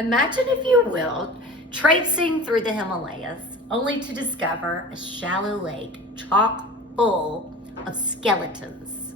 Imagine, if you will, traipsing through the Himalayas only to discover a shallow lake chock full of skeletons.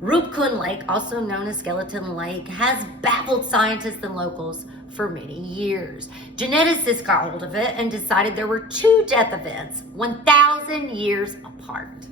Rupkund Lake, also known as Skeleton Lake, has baffled scientists and locals for many years. Geneticists got hold of it and decided there were two death events 1,000 years apart.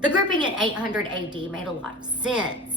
The grouping in 800 AD made a lot of sense.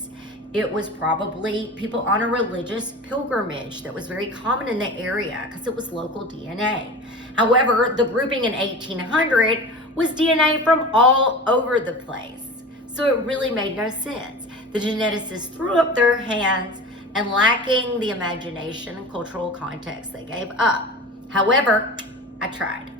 It was probably people on a religious pilgrimage that was very common in the area because it was local DNA. However, the grouping in 1800 was DNA from all over the place. So it really made no sense. The geneticists threw up their hands and, lacking the imagination and cultural context, they gave up. However, I tried.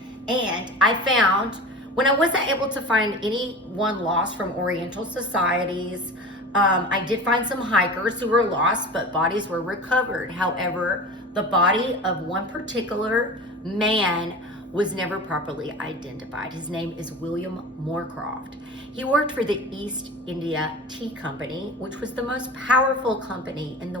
And I found, when I wasn't able to find anyone lost from Oriental societies, I did find some hikers who were lost, but bodies were recovered. However, the body of one particular man was never properly identified. His name is William Moorcroft. He worked for the East India Tea Company, which was the most powerful company in the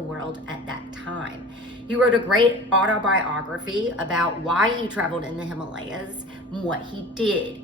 world at that time. He wrote a great autobiography about why he traveled in the Himalayas and what he did.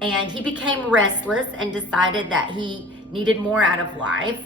And he became restless and decided that he needed more out of life.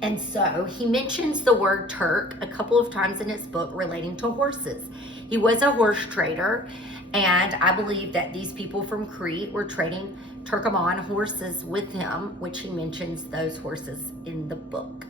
And so he mentions the word Turk a couple of times in his book relating to horses. He was a horse trader, and I believe that these people from Crete were trading Turkoman horses with him, which he mentions those horses in the book.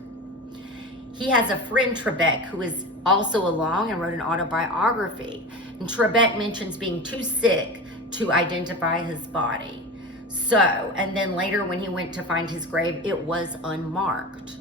He has a friend, Trebek, who is also along and wrote an autobiography. And Trebek mentions being too sick to identify his body. So, and then later when he went to find his grave, it was unmarked.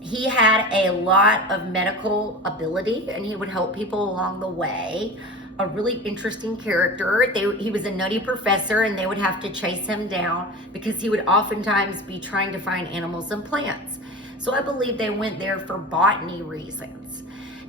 He had a lot of medical ability and he would help people along the way. A really interesting character. He was a nutty professor and they would have to chase him down because he would oftentimes be trying to find animals and plants. So I believe they went there for botany reasons.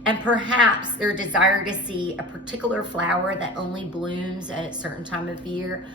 And perhaps their desire to see a particular flower that only blooms at a certain time of year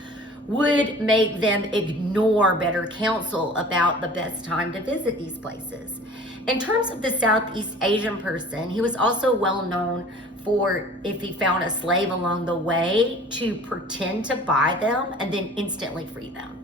would make them ignore better counsel about the best time to visit these places. In terms of the Southeast Asian person, he was also well known for, if he found a slave along the way, to pretend to buy them and then instantly free them.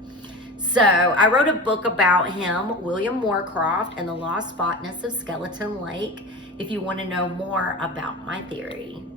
So I wrote a book about him, William Moorcroft, and the lost botanist of Skeleton Lake, if you want to know more about my theory.